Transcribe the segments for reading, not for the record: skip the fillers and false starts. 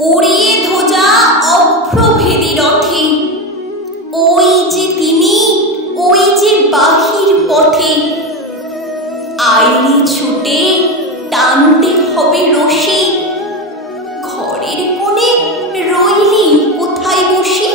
উড়িয়ে ধোজা অভ্রভেদী রথে, ওই যে তিনি, ওই যে বাহির পথে। আইরে ছুটে টানতে হবে রশি, ঘরের কোণে রইলি কোথায় বসে?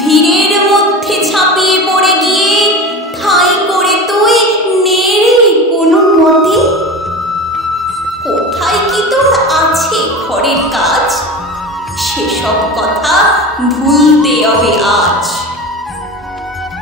ভিড়ের মধ্যে ছাপিয়ে পড়ে গিয়ে ঠাঁই করে তুই নেড়ে কোনো মতে। কোথায় কি তোর আছে ঘরের কাজ? সেসব কথা ভুলতে হবে আজ।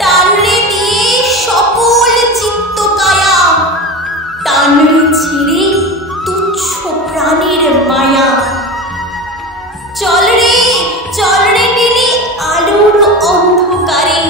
টানরে দিয়ে সকল চিত্তকায়া, টানরে ছেড়ে তুচ্ছ প্রাণের মায়া। চল রে টেনে আলোর অন্ধকারে,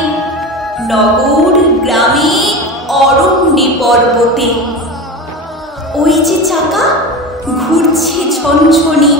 নগর গ্রামে অরণ্যে পর্বতে। ওই যে চাকা ঘুরছে ঝনঝনি,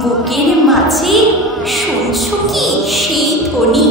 বুকের মাঝে শুনছ কি সেই ধ্বনি?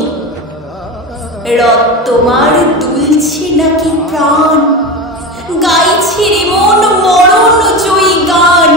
রথ তোমার দুলছে নাকি প্রাণ, গাইছে রে মন মরণ জয়ী গান।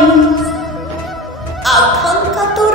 আকাঙ্ক্ষা তোর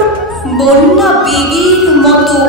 বন্যা বেগের মতো,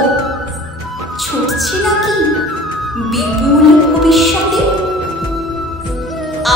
ছুটছে নাকি বিপুল ভবিষ্যতে?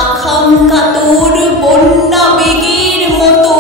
আকাঙ্ক্ষা তোর বন্যা বেগের মতো,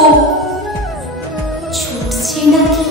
ছুটছে নাকি